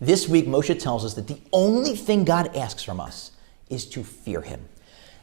This week, Moshe tells us that the only thing God asks from us is to fear him.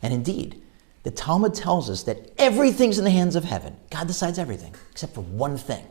And indeed, the Talmud tells us that everything's in the hands of heaven. God decides everything, except for one thing,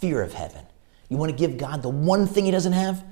fear of heaven. You want to give God the one thing he doesn't have?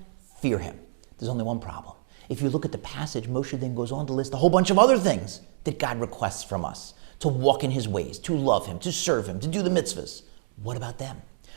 Fear him. There's only one problem. If you look at the passage, Moshe then goes on to list a whole bunch of other things that God requests from us. To walk in his ways, to love him, to serve him, to do the mitzvahs. What about them?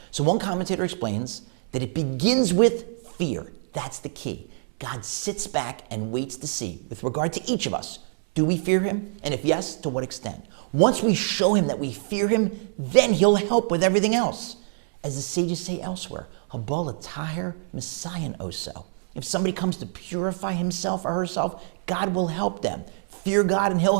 So one commentator explains that it begins with fear. That's the key. God sits back and waits to see, with regard to each of us, do we fear him? And if yes, to what extent? Once we show him that we fear him, then he'll help with everything else. As the sages say elsewhere, Habal Tahir Messiah Oso. If somebody comes to purify himself or herself, God will help them. Fear God and he'll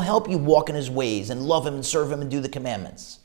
help you walk in his ways and love him and serve him and do the commandments.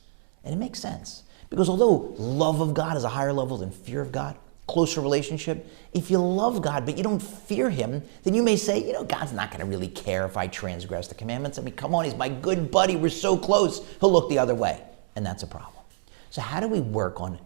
And it makes sense. Because although love of God is a higher level than fear of God, closer relationship, if you love God but you don't fear him, then you may say, God's not going to really care if I transgress the commandments. I mean, come on, he's my good buddy. We're so close. He'll look the other way. And that's a problem. So how do we work on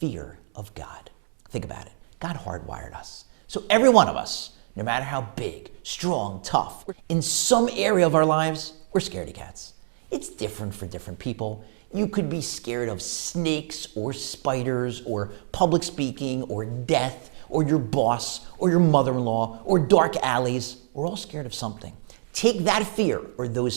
fear of God? Think about it. God hardwired us. So every one of us, no matter how big, strong, tough, in some area of our lives, we're scaredy cats. It's different for different people. You could be scared of snakes or spiders or public speaking or death or your boss or your mother-in-law or dark alleys. We're all scared of something. Take that fear or those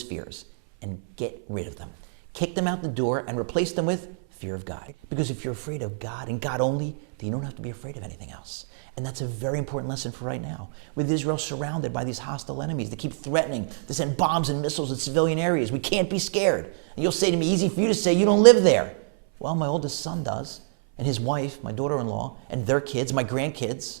fears and get rid of them. Kick them out the door and replace them with fear of God. Because if you're afraid of God and God only, then you don't have to be afraid of anything else. And that's a very important lesson for right now. With Israel surrounded by these hostile enemies that keep threatening to send bombs and missiles at civilian areas, we can't be scared. And you'll say to me, easy for you to say, you don't live there. Well, my oldest son does, and his wife, my daughter-in-law, and their kids, my grandkids.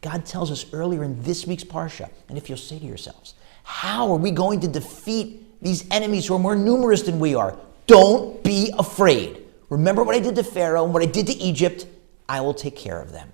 God tells us earlier in this week's Parsha, and if you'll say to yourselves, how are we going to defeat these enemies who are more numerous than we are? Don't be afraid. Remember what I did to Pharaoh and what I did to Egypt. I will take care of them.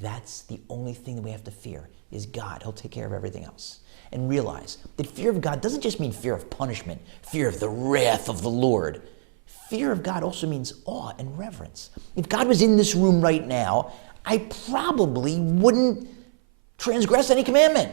That's the only thing that we have to fear is God. He'll take care of everything else. And realize that fear of God doesn't just mean fear of punishment, fear of the wrath of the Lord. Fear of God also means awe and reverence. If God was in this room right now, I probably wouldn't transgress any commandment.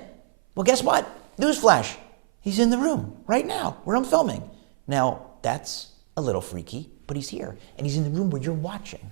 Well, guess what? Newsflash. He's in the room right now where I'm filming. Now, that's a little freaky, but he's here. And he's in the room where you're watching.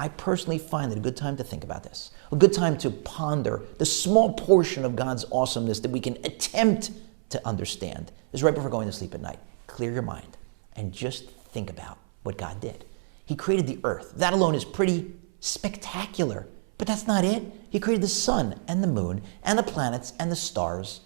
I personally find it a good time to think about this, a good time to ponder the small portion of God's awesomeness that we can attempt to understand is right before going to sleep at night. Clear your mind and just think about what God did. He created the earth. That alone is pretty spectacular, but that's not it. He created the sun and the moon and the planets and the stars,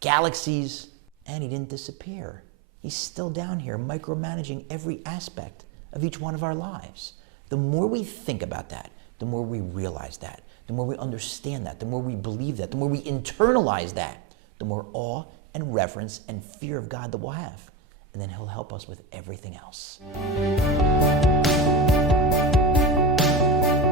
galaxies, and he didn't disappear. He's still down here micromanaging every aspect of each one of our lives. The more we think about that, the more we realize that, the more we understand that, the more we believe that, the more we internalize that, the more awe and reverence and fear of God that we'll have. And then he'll help us with everything else.